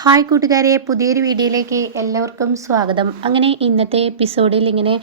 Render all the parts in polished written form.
Hi കൂട്ടുകാരെ, പുതിയൊരു വീഡിയോയിലേക്ക് എല്ലാവർക്കും സ്വാഗതം. അങ്ങനെ ഇന്നത്തെ എപ്പിസോഡിൽ ഇങ്ങനെ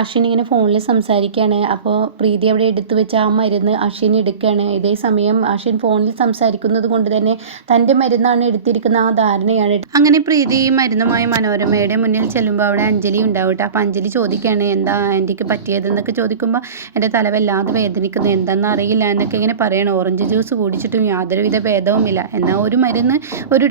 അശ്വിൻ ഇങ്ങനെ ഫോണിൽ സംസാരിക്കുകയാണ്. അപ്പോൾ പ്രീതി അവിടെ എടുത്തു വെച്ച ആ മരുന്ന് അശ്വിൻ എടുക്കുകയാണ്. ഇതേ സമയം അശ്വിൻ ഫോണിൽ സംസാരിക്കുന്നത് കൊണ്ട് തന്നെ തൻ്റെ മരുന്നാണ് എടുത്തിരിക്കുന്ന ആ ധാരണയാണ്. അങ്ങനെ പ്രീതി മരുന്നുമായി മനോരമയുടെ മുന്നിൽ ചെല്ലുമ്പോൾ അവിടെ അഞ്ജലി ഉണ്ടാവട്ടെ. അപ്പോൾ അഞ്ജലി ചോദിക്കുകയാണ്, എന്താ ആൻറ്റിക്ക് പറ്റിയതെന്നൊക്കെ ചോദിക്കുമ്പോൾ എൻ്റെ തല വല്ലാതെ വേദനിക്കുന്നത് എന്താണെന്ന് അറിയില്ല എന്നൊക്കെ ഇങ്ങനെ പറയണം. ഓറഞ്ച് ജ്യൂസ് കുടിച്ചിട്ടും യാതൊരുവിധ ഭേദവുമില്ല. എന്നാൽ ഒരു മരുന്ന് ഒരു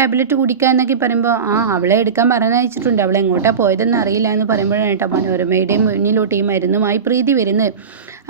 ടാബ്ലറ്റ് കുടിക്കുക എന്നൊക്കെ പറയുമ്പോൾ അവളെ എടുക്കാൻ പറഞ്ഞയച്ചിട്ടുണ്ട്, അവൾ എങ്ങോട്ടാണ് പോയതെന്ന് അറിയില്ല എന്ന് പറയുമ്പോഴാണ് കേട്ടോ മനോരമയുടെ മുന്നിലോട്ട് ഈ മരുന്നുമായി പ്രീതി വരുന്നത്.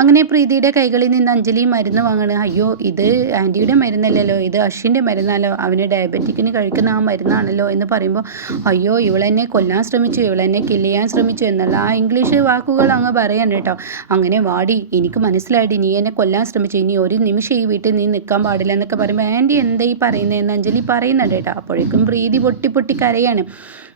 അങ്ങനെ പ്രീതിയുടെ കൈകളിൽ നിന്ന് അഞ്ജലി മരുന്ന് വാങ്ങണം. അയ്യോ, ഇത് ആൻറ്റിയുടെ മരുന്നല്ലല്ലോ, ഇത് അശ്വിൻ്റെ മരുന്നാലോ, അവന് ഡയബറ്റിക്കിന് കഴിക്കുന്ന ആ മരുന്നാണല്ലോ എന്ന് പറയുമ്പോൾ അയ്യോ, ഇവളെന്നെ കൊല്ലാൻ ശ്രമിച്ചു, ഇവളെന്നെ കില്ല് ചെയ്യാൻ ശ്രമിച്ചു എന്നുള്ള ആ ഇംഗ്ലീഷ് വാക്കുകൾ അങ്ങ് പറയാൻ കേട്ടോ. അങ്ങനെ വാടി, എനിക്ക് മനസ്സിലായിട്ട് നീ എന്നെ കൊല്ലാൻ ശ്രമിച്ചു, ഇനി ഒരു നിമിഷം ഈ വീട്ടിൽ നീ നിൽക്കാൻ പാടില്ല എന്നൊക്കെ പറയുമ്പോൾ ആൻറ്റി എന്താ ഈ പറയുന്നതെന്ന് അഞ്ജലി പറയുന്നുണ്ട് കേട്ടോ. അപ്പോഴേക്കും പ്രീതി പൊട്ടി പൊട്ടി കരയാണ്.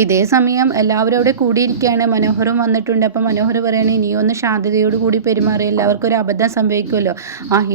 ഇതേ സമയം എല്ലാവരും അവിടെ കൂടിയിരിക്കുകയാണ്. മനോഹറും വന്നിട്ടുണ്ട്. അപ്പോൾ മനോഹർ പറയുകയാണ്, ഇനി ഒന്ന് ശാന്തതയോട് കൂടി പെരുമാറി, എല്ലാവർക്കും ഒരു അബദ്ധം സംഭവിക്കുമല്ലോ.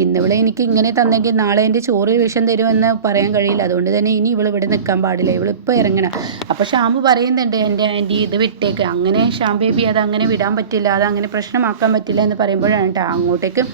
ഇന്നിവിടെ എനിക്ക് ഇങ്ങനെ തന്നെങ്കിൽ നാളെ എൻ്റെ ചോറിൽ വിഷം തരുമെന്ന് പറയാൻ കഴിയില്ല, അതുകൊണ്ട് തന്നെ ഇനി ഇവളിവിടെ നിൽക്കാൻ പാടില്ല, ഇവളിപ്പോൾ ഇറങ്ങണം. അപ്പോൾ ഷാമ്പു പറയുന്നുണ്ട്, എൻ്റെ ആൻറ്റി ഇത് വിട്ടേക്ക്, അങ്ങനെ ഷാം ബേബി അത് അങ്ങനെ വിടാൻ പറ്റില്ല, അത് അങ്ങനെ പ്രശ്നമാക്കാൻ പറ്റില്ല എന്ന് പറയുമ്പോഴാണ് കേട്ടോ അങ്ങോട്ടേക്ക്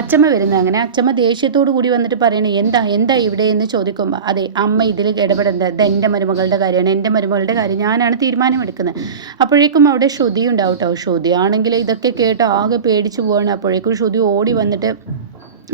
അച്ചമ്മ വരുന്നത്. അങ്ങനെ അച്ചമ്മ ദേഷ്യത്തോടു കൂടി വന്നിട്ട് പറയണേ, എന്താ ഇവിടെ എന്ന് ചോദിക്കുമ്പോൾ അതെ അമ്മ ഇതിൽ ഇടപെടുന്നത്, ഇത് എൻ്റെ മരുമകളുടെ കാര്യമാണ്, എൻ്റെ മരുമകളുടെ കാര്യം ഞാനാണ് തീരുമാനമെടുക്കുന്നത്. അപ്പോഴേക്കും അവിടെ ശ്രുതി ഉണ്ടാവും കേട്ടോ. ശ്രുതി ആണെങ്കിൽ ഇതൊക്കെ കേട്ട് ആകെ പേടിച്ചു പോവാണ്. അപ്പോഴേക്കും ശ്രുതി ഓടി വന്നിട്ട്,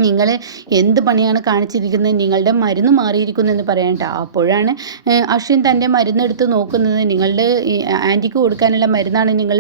നിങ്ങൾ എന്ത് പണിയാണ് കാണിച്ചിരിക്കുന്നത്, നിങ്ങളുടെ മരുന്ന് മാറിയിരിക്കുന്നു എന്ന് പറയണ്ട. അപ്പോഴാണ് അശ്വിൻ തൻ്റെ മരുന്നെടുത്ത് നോക്കുന്നത്. നിങ്ങളുടെ ആൻറ്റിക്ക് കൊടുക്കാനുള്ള മരുന്നാണ് നിങ്ങൾ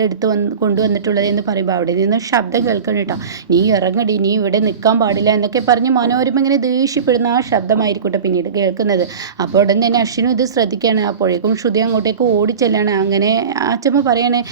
കൊണ്ടുവന്നിട്ടുള്ളത് എന്ന് പറയുമ്പോൾ അവിടെ നിന്ന് ശബ്ദം കേൾക്കണം കേട്ടോ. നീ ഇറങ്ങടി, നീ ഇവിടെ നിൽക്കാൻ പാടില്ല എന്നൊക്കെ പറഞ്ഞ് മനോരമ ഇങ്ങനെ ദേഷ്യപ്പെടുന്ന ആ ശബ്ദമായിരിക്കട്ടെ പിന്നീട് കേൾക്കുന്നത്. അപ്പോൾ ഉടൻ തന്നെ അശ്വിനും ഇത് ശ്രദ്ധിക്കുകയാണ്. അപ്പോഴേക്കും ശ്രുതി അങ്ങോട്ടേക്ക് ഓടിച്ചെല്ലാണ്. അങ്ങനെ അച്ഛമ്മ പറയണേ,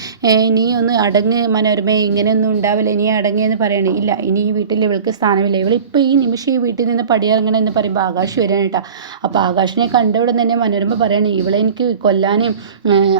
നീ ഒന്ന് അടങ്ങ് മനോരമ, ഇങ്ങനെയൊന്നും ഉണ്ടാവില്ല, നീ അടങ്ങിയെന്ന് പറയണേ. ഇല്ല, ഇനി ഈ വീട്ടിൽ ഇവൾക്ക് സ്ഥാനമില്ല, ഇപ്പോൾ ഈ നിമിഷം ഈ വീട്ടിൽ നിന്ന് പടിയിറങ്ങണം എന്ന് പറയുമ്പോൾ ആകാശ് വരാണ് കേട്ടോ. അപ്പോൾ ആകാശിനെ കണ്ട ഉടൻ തന്നെ മനോരമ പറയണേ, ഇവളെ എനിക്ക് കൊല്ലാനും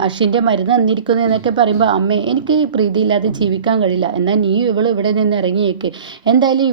അശ്വിൻ്റെ മരുന്ന് തന്നിരിക്കുന്നു എന്നൊക്കെ പറയുമ്പോൾ അമ്മേ, എനിക്ക് പ്രീതിയില്ലാതെ ജീവിക്കാൻ കഴിയില്ല, എന്നാൽ നീ ഇവിടെ നിന്ന് ഇറങ്ങിയേക്ക്, എന്തായാലും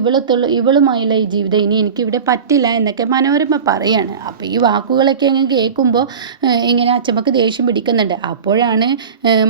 ഇവളുമായുള്ള ഈ ജീവിതം ഇനി എനിക്കിവിടെ പറ്റില്ല എന്നൊക്കെ മനോരമ പറയാണ്. അപ്പോൾ ഈ വാക്കുകളൊക്കെ അങ്ങ് കേൾക്കുമ്പോൾ ഇങ്ങനെ അച്ഛമ്മക്ക് ദേഷ്യം പിടിക്കുന്നുണ്ട്. അപ്പോഴാണ്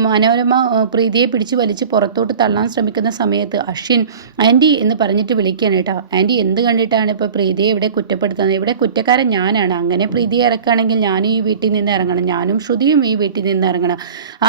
മനോരമ പ്രീതിയെ പിടിച്ച് വലിച്ച് പുറത്തോട്ട് തള്ളാൻ ശ്രമിക്കുന്ന സമയത്ത് അശ്വിൻ ആൻറ്റി എന്ന് പറഞ്ഞിട്ട് വിളിക്കുകയാണ് കേട്ടോ. ആൻറ്റി എന്ത് കണ്ടിട്ടാണ് ഇപ്പോൾ പ്രീതിയെ ഇവിടെ കുറ്റപ്പെടുത്തുന്നത്, ഇവിടെ കുറ്റക്കാരൻ ഞാനാണ്, അങ്ങനെ പ്രീതിയെ ഇറക്കുകയാണെങ്കിൽ ഞാനും ഈ വീട്ടിൽ നിന്ന് ഇറങ്ങണം, ഞാനും ശ്രുതിയും ഈ വീട്ടിൽ നിന്ന് ഇറങ്ങണം,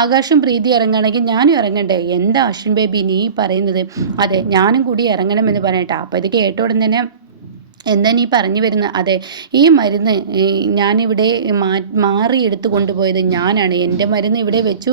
ആകാശം പ്രീതി ഇറങ്ങുകയാണെങ്കിൽ ഞാനും ഇറങ്ങണ്ടേ, എന്താ അശ്വിൻ ബേബി നീ പറയുന്നത്, അതെ ഞാനും കൂടി ഇറങ്ങണമെന്ന് പറയട്ടെ. അപ്പോൾ ഇത് കേട്ട ഉടൻ തന്നെ, എന്താ നീ പറഞ്ഞു വരുന്നത്, അതെ ഈ മരുന്ന് ഞാനിവിടെ മാറി എടുത്തു കൊണ്ടുപോയത് ഞാനാണ്, എൻ്റെ മരുന്ന് ഇവിടെ വെച്ചു,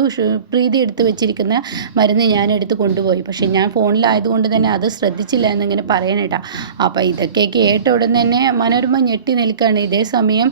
പ്രീതി എടുത്ത് വെച്ചിരിക്കുന്ന മരുന്ന് ഞാൻ എടുത്ത് കൊണ്ടുപോയി, പക്ഷേ ഞാൻ ഫോണിലായതുകൊണ്ട് തന്നെ അത് ശ്രദ്ധിച്ചില്ല എന്നിങ്ങനെ പറയണേട്ടാ. അപ്പോൾ ഇതൊക്കെ കേട്ട ഉടൻ തന്നെ മനോരമ ഞെട്ടി നിൽക്കുകയാണ്. ഇതേ സമയം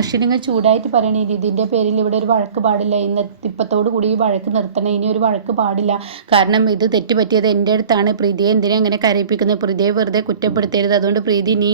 അശ്വിനിങ്ങ ചൂടായിട്ട് പറയണേ, ഇതിൻ്റെ പേരിൽ ഇവിടെ ഒരു വഴക്ക് പാടില്ല, ഇപ്പത്തോടു കൂടി ഈ വഴക്ക് നിർത്തണം, ഇനി ഒരു വഴക്ക് പാടില്ല, കാരണം ഇത് തെറ്റുപറ്റിയത് എൻ്റെ അടുത്താണ്, പ്രീതിയെ എന്തിനാ അങ്ങനെ കരയിപ്പിക്കുന്നത്, പ്രീതിയെ വെറുതെ കുറ്റപ്പെടുത്തരുത്, അതുകൊണ്ട് പ്രീതി നീ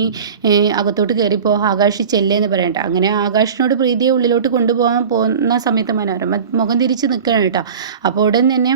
അകത്തോട്ട് കയറിപ്പോ, ആകാശ് ചെല്ലേന്ന് പറയണ്ട. അങ്ങനെ ആകാശിനോട് പ്രീതിയെ ഉള്ളിലോട്ട് കൊണ്ടുപോകാൻ പോകുന്ന സമയത്ത് മനോരമ മുഖം തിരിച്ച് നിൽക്കണം കേട്ടോ. അപ്പോൾ ഉടൻ തന്നെ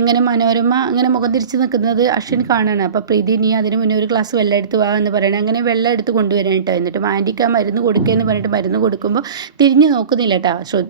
ഇങ്ങനെ മനോരമ ഇങ്ങനെ മുഖം തിരിച്ച് നിൽക്കുന്നത് അശ്വിൻ കാണണം. അപ്പോൾ പ്രീതി നീ അതിന് മുന്നേ ഒരു ഗ്ലാസ് വെള്ളം എടുത്ത് വാ എന്ന് പറയണം. അങ്ങനെ വെള്ളം എടുത്ത് കൊണ്ടുവരണം കേട്ടോ. എന്നിട്ട് ആൻറ്റിക്ക് ആ മരുന്ന് കൊടുക്കുക എന്ന് പറഞ്ഞിട്ട് മരുന്ന് കൊടുക്കുമ്പോൾ തിരിഞ്ഞ് നോക്കുന്നില്ല കേട്ടോ.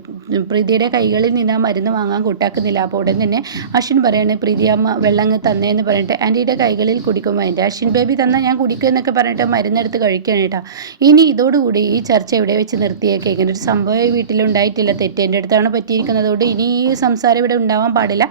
പ്രീതിയുടെ കൈകളിൽ നിന്ന് ആ മരുന്ന് വാങ്ങാൻ കൂട്ടാക്കുന്നില്ല. അപ്പോൾ ഉടൻ തന്നെ അശ്വിൻ പറയാണ്, പ്രീതി അമ്മ വെള്ളം തന്നേന്ന് പറഞ്ഞിട്ട് ആൻറ്റിയുടെ കൈകളിൽ കുടിക്കുമ്പോൾ എൻ്റെ അശ്വിൻ ബേബി തന്നാൽ ഞാൻ കുടിക്കുക എന്നൊക്കെ പറഞ്ഞിട്ട് മരുന്നെടുത്ത് കഴിക്കുകയാണ് കേട്ടോ. ഇനി ഇതോടുകൂടി ഈ ചർച്ച എവിടെ വെച്ച് നിർത്തിയേക്കെ, ഇങ്ങനെ ഒരു സംഭവം ഈ വീട്ടിലുണ്ടായിട്ടില്ല, തെറ്റ് എൻ്റെ അടുത്താണ് പറ്റിയിരിക്കുന്നതുകൊണ്ട് ഇനി ഈ സംസാരം ഇവിടെ ഉണ്ടാവാൻ പാടില്ല,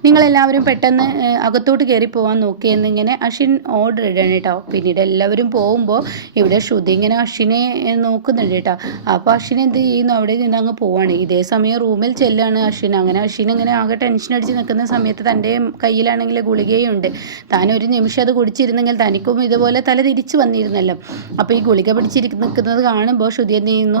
നിങ്ങളെല്ലാവരും പെട്ടെന്ന് അകത്തോട്ട് കയറി പോകാൻ നോക്കിയെന്നിങ്ങനെ അശ്വിൻ ഓർഡർ ഇടണം കേട്ടോ. പിന്നീട് എല്ലാവരും പോകുമ്പോൾ ഇവിടെ ശ്രുതി ഇങ്ങനെ അശ്വിനെ നോക്കുന്നുണ്ട് കേട്ടോ. അപ്പോൾ അശ്വിൻ എന്ത് ചെയ്യുന്നു, അവിടെ നിന്ന് അങ്ങ് പോവാണ്. ഇതേ സമയം റൂമിൽ ചെല്ലാണ് അശ്വിൻ. അങ്ങനെ അശ്വിൻ ഇങ്ങനെ ആകെ ടെൻഷൻ അടിച്ച് നിൽക്കുന്ന സമയത്ത് തൻ്റെ കയ്യിലാണെങ്കിൽ ഗുളികയുണ്ട്, താൻ ഒരു നിമിഷം അത് കുടിച്ചിരുന്നെങ്കിൽ തനിക്കും ഇതുപോലെ തല തിരിച്ചു വന്നിരുന്നല്ലോ. അപ്പോൾ ഈ ഗുളിക നിൽക്കുന്നത് കാണുമ്പോൾ ശ്രുതി എന്ത് ചെയ്യുന്നു,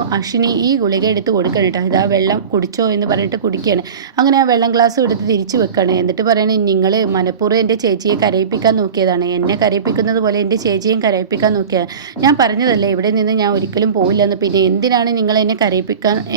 അശ്വിനി ഈ ഗുളിക എടുത്ത് കൊടുക്കണം കേട്ടോ, ഇതാ വെള്ളം കുടിച്ചോ എന്ന് പറഞ്ഞിട്ട് കുടിക്കുകയാണ്. അങ്ങനെ ആ വെള്ളം ഗ്ലാസ് എടുത്ത് തിരിച്ചു വെക്കുകയാണ്. എന്നിട്ട് പറയണേ, നിങ്ങൾ മനഃപൂർവ്വം എൻ്റെ ചേച്ചിയെ കരയിപ്പിക്കാൻ നോക്കിയതാണ്, എന്നെ കരയിപ്പിക്കുന്നത് പോലെ എൻ്റെ ചേച്ചിയും കരയിപ്പിക്കാൻ നോക്കിയതാണ്, ഞാൻ പറഞ്ഞതല്ലേ ഇവിടെ നിന്ന് ഞാൻ ഒരിക്കലും പോയില്ലെന്ന്, പിന്നെ എന്തിനാണ് നിങ്ങൾ എന്നെ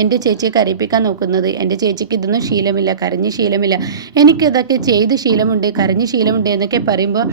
എൻ്റെ ചേച്ചിയെ കരയിപ്പിക്കാൻ നോക്കുന്നത്, എൻ്റെ ചേച്ചിക്ക് ഇതൊന്നും ശീലമില്ല, കരഞ്ഞ് ശീലമില്ല, എനിക്കിതൊക്കെ ചെയ്ത് ശീലമുണ്ട്, കരഞ്ഞ് ശീലമുണ്ട് എന്നൊക്കെ പറയുമ്പോൾ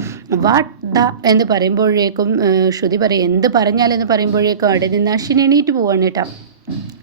വാട്ട് ദ എന്ന് പറയുമ്പോഴേക്കും ശ്രുതി പറയും, എന്ത് പറഞ്ഞാലെന്ന് പറയുമ്പോഴേക്കും അവിടെ നിന്ന് അശ്വിൻ എണീറ്റ് പോവാണ് കേട്ടോ.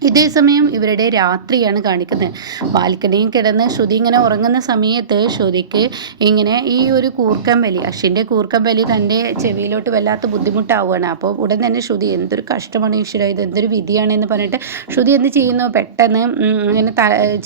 ഇതേ സമയം ഇവരുടെ രാത്രിയാണ് കാണിക്കുന്നത്. ബാൽക്കണിയിൽ കിടന്ന് ശ്രുതി ഇങ്ങനെ ഉറങ്ങുന്ന സമയത്ത് ശ്രുതിക്ക് ഇങ്ങനെ ഈ ഒരു കൂർക്കം വലി, അശ്വിൻ്റെ കൂർക്കം വലി തൻ്റെ ചെവിയിലോട്ട് വല്ലാത്ത ബുദ്ധിമുട്ടാവുകയാണ്. അപ്പോൾ ഉടൻ തന്നെ ശ്രുതി എന്തൊരു കഷ്ടമാണ് ഈശ്വര, ഇത് എന്തൊരു വിധിയാണ് എന്ന് പറഞ്ഞിട്ട് ശ്രുതി എന്ത് ചെയ്യുന്നു, പെട്ടെന്ന് ഇങ്ങനെ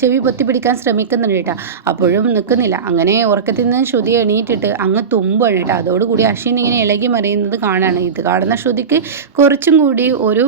ചെവി പൊത്തി പിടിക്കാൻ ശ്രമിക്കുന്നുണ്ട് കേട്ടോ. അപ്പോഴും നിൽക്കുന്നില്ല. അങ്ങനെ ഉറക്കത്തിൽ നിന്ന് ശ്രുതി എണീറ്റിട്ട് അങ്ങ് തുമ്പാണ് കേട്ടോ. അതോടുകൂടി അശ്വിൻ ഇങ്ങനെ ഇളകി മറിയുന്നത് കാണാണ്. ഇത് കാണുന്ന ശ്രുതിക്ക് കുറച്ചും കൂടി ഒരു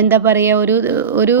എന്താ പറയുക, ഒരു ഒരു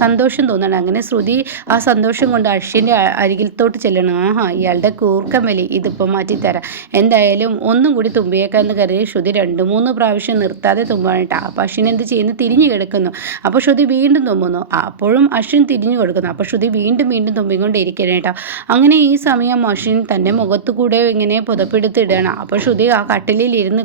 സന്തോഷം തോന്നണം. അങ്ങനെ ശ്രുതി ആ സന്തോഷം കൊണ്ട് അശ്വിൻ്റെ അരികിലത്തോട്ട് ചെല്ലണം. ആഹാ, ഇയാളുടെ കൂർക്കം വലി ഇതിപ്പോൾ മാറ്റിത്തരാം, എന്തായാലും ഒന്നും കൂടി തുമ്പിയേക്കാന്ന് കരുതി ശ്രുതി 2-3 പ്രാവശ്യം നിർത്താതെ തുമ്പാനിട്ട്. അപ്പോൾ അശ്വിൻ എന്ത് ചെയ്യുന്നു, തിരിഞ്ഞു കിടക്കുന്നു. അപ്പോൾ ശ്രുതി വീണ്ടും തുമ്പുന്നു. അപ്പോഴും അശ്വിൻ തിരിഞ്ഞു കൊടുക്കുന്നു. അപ്പോൾ ശ്രുതി വീണ്ടും വീണ്ടും തുമ്പിക്കൊണ്ടിരിക്കണം കേട്ടോ. അങ്ങനെ ഈ സമയം അശ്വിൻ തൻ്റെ മുഖത്ത് കൂടെ ഇങ്ങനെ പുതപ്പെടുത്തിടുകയാണ്. അപ്പോൾ ശ്രുതി ആ കട്ടിലിൽ ഇരുന്ന്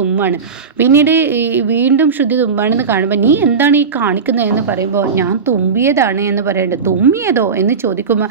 തുമ്പാണ്. പിന്നീട് വീണ്ടും ശ്രുതി തുമ്പാണെന്ന് കാണുമ്പോൾ നീ എന്താണ് ഈ കാണിക്കുന്നതെന്ന് പറയുമ്പോൾ ഞാൻ തുമ്പിയതാണ് എന്ന് പറയേണ്ടത്. തുമ്മിയതോ എന്ന് ചോദിക്കുമ്പോൾ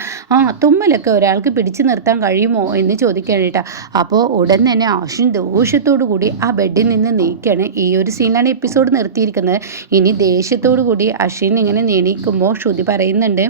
തുമ്മലൊക്കെ ഒരാൾക്ക് പിടിച്ചു നിർത്താൻ കഴിയുമോ എന്ന് ചോദിക്കാനായിട്ടാ. അപ്പോൾ ഉടൻ തന്നെ അശ്വിൻ ദേഷ്യത്തോടു കൂടി ആ ബെഡിൽ നിന്ന് നീക്കുകയാണ്. ഈ ഒരു സീനിലാണ് എപ്പിസോഡ് നിർത്തിയിരിക്കുന്നത്. ഇനി ദേഷ്യത്തോടു കൂടി അശ്വിൻ ഇങ്ങനെ നീണിക്കുമ്പോൾ ശ്രുതി പറയുന്നുണ്ട്,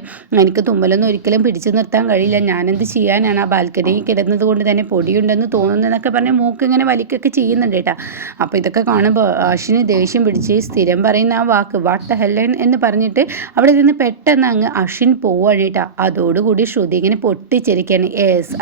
എനിക്ക് തുമ്മലൊന്നും ഒരിക്കലും പിടിച്ചു നിർത്താൻ കഴിയില്ല, ഞാനെന്ത് ചെയ്യാനാണ്, ആ ബാൽക്കണിയിൽ കിടന്നത് കൊണ്ട് തന്നെ പൊടിയുണ്ടെന്ന് തോന്നുന്നതെന്നൊക്കെ പറഞ്ഞ് മൂക്ക് ഇങ്ങനെ വലിക്കൊക്കെ ചെയ്യുന്നുണ്ട് കേട്ടോ. അപ്പോൾ ഇതൊക്കെ കാണുമ്പോൾ അശ്വിന് ദേഷ്യം പിടിച്ച് സ്ഥിരം പറയുന്ന ആ വാക്ക് വാട്ട് ദ ഹെല്ലൻ എന്ന് പറഞ്ഞിട്ട് അവിടെ നിന്ന് പെട്ടെന്ന് അങ്ങ് അശ്വിൻ പോവാണ് കേട്ടോ. അതോടുകൂടി ശ്രുതി ഇങ്ങനെ പൊട്ടിച്ചിരിക്കുകയാണ്.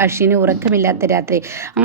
അശ്വിന് ഉറക്കമില്ലാത്ത രാത്രി.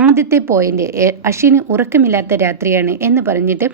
ആദ്യത്തെ പോയിന്റ്, അശ്വിന് ഉറക്കമില്ലാത്ത രാത്രിയാണ് എന്ന് പറഞ്ഞിട്ട്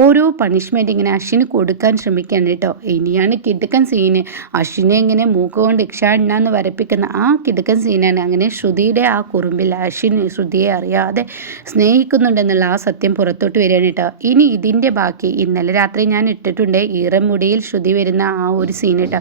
ഓരോ പണിഷ്മെൻറ്റ് ഇങ്ങനെ അശ്വിന് കൊടുക്കാൻ ശ്രമിക്കുകയാണ് കേട്ടോ. ഇനിയാണ് കിടുക്കൻ സീന്. അശ്വിനെ ഇങ്ങനെ മൂക്കുകൊണ്ട് ഇക്ഷാണ്ണാന്ന് വരപ്പിക്കുന്ന ആ കിടുക്കൻ സീനാണ്. അങ്ങനെ ശ്രുതിയുടെ ആ കുറുമ്പിൽ അശ്വിൻ ശ്രുതിയെ അറിയാതെ സ്നേഹിക്കുന്നുണ്ടെന്നുള്ള ആ സത്യം പുറത്തോട്ട് വരികയാണ് കേട്ടോ. ഇനി ഇതിൻ്റെ ബാക്കി ഇന്നലെ രാത്രി ഞാൻ ഇട്ടിട്ടുണ്ട്, ഈറമുടിയിൽ ശ്രുതി വരുന്ന ആ ഒരു സീൻ കേട്ടോ.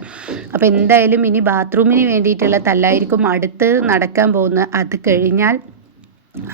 അപ്പോൾ എന്തായാലും ഇനി ബാത്റൂമിന് വേണ്ടിയിട്ടുള്ള തല്ലായിരിക്കും അടുത്ത് നടക്കാൻ പോകുന്നത്. അത് കഴിഞ്ഞാൽ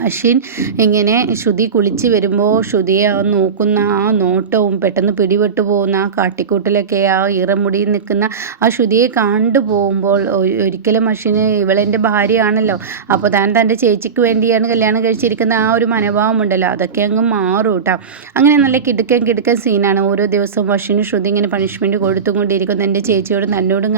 അശ്വിൻ ഇങ്ങനെ ശ്രുതി കുളിച്ച് വരുമ്പോൾ ശ്രുതിയെ നോക്കുന്ന ആ നോട്ടവും പെട്ടെന്ന് പിടിപെട്ടു പോകുന്ന ആ കാട്ടിക്കൂട്ടിലൊക്കെ ആ ഇറമുടിയിൽ നിൽക്കുന്ന ആ ശ്രുതിയെ കണ്ടു പോകുമ്പോൾ ഒരിക്കലും അശ്വിന് ഇവളെൻ്റെ ഭാര്യയാണല്ലോ, അപ്പോൾ താൻ തൻ്റെ ചേച്ചിക്ക് വേണ്ടിയാണ് കല്യാണം കഴിച്ചിരിക്കുന്ന ആ ഒരു മനോഭാവം ഉണ്ടല്ലോ, അതൊക്കെ അങ്ങ് മാറും കേട്ടോ. അങ്ങനെ നല്ല കിടുക്കൻ സീനാണ്. ഓരോ ദിവസവും അശ്വിന് ശ്രുതി ഇങ്ങനെ പണിഷ്മെൻറ്റ് കൊടുത്തുകൊണ്ടിരിക്കുന്നു, എൻ്റെ ചേച്ചിയോടും തന്നോടും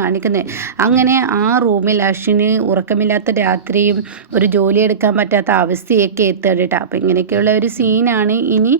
കാണിക്കുന്നത്. അങ്ങനെ ആ റൂമിൽ അശ്വിന് ഉറക്കമില്ലാത്ത രാത്രിയും ഒരു ജോലി എടുക്കാൻ പറ്റാത്ത അവസ്ഥയൊക്കെ എത്തുകയാണ് കേട്ടോ. അപ്പോൾ ഇങ്ങനെയൊക്കെയുള്ള ഒരു സീനാണ് ഇനി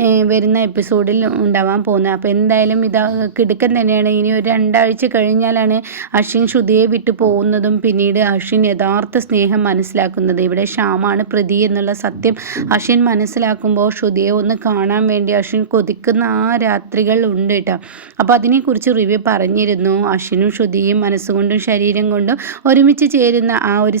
വരുന്ന എപ്പിസോഡിൽ ഉണ്ടാവാൻ പോകുന്നത്. അപ്പോൾ എന്തായാലും ഇത് കിടുക്കൻ തന്നെയാണ്. ഇനി ഒരു 2 ആഴ്ച കഴിഞ്ഞാലാണ് അശ്വിൻ ശ്രുതിയെ വിട്ടു പോകുന്നതും പിന്നീട് അശ്വിൻ യഥാർത്ഥ സ്നേഹം മനസ്സിലാക്കുന്നത്. ഇവിടെ ശ്യാമാണ് പ്രതി എന്നുള്ള സത്യം അശ്വിൻ മനസ്സിലാക്കുമ്പോൾ ശ്രുതിയെ ഒന്ന് കാണാൻ വേണ്ടി അശ്വിൻ കൊതിക്കുന്ന ആ രാത്രികൾ ഉണ്ട് കേട്ടോ. അപ്പോൾ അതിനെക്കുറിച്ച് റിവ്യൂ പറഞ്ഞിരുന്നു. അശ്വിനും ശ്രുതിയും മനസ്സുകൊണ്ടും ശരീരം കൊണ്ടും ഒരുമിച്ച് ചേരുന്ന ആ ഒരു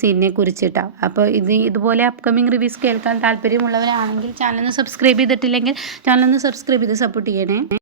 സീനിനെ കുറിച്ചിട്ടാണ്. അപ്പോൾ ഇതുപോലെ അപ്കമിങ് റിവ്യൂസ് കേൾക്കാൻ താല്പര്യമുള്ളവരാണെങ്കിൽ ചാനൽ ഒന്ന് സബ്സ്ക്രൈബ് ചെയ്തിട്ടില്ലെങ്കിൽ ചാനൽ ഒന്ന് സബ്സ്ക്രൈബ് ചെയ്ത് സപ്പോർട്ട് ചെയ്യണേ.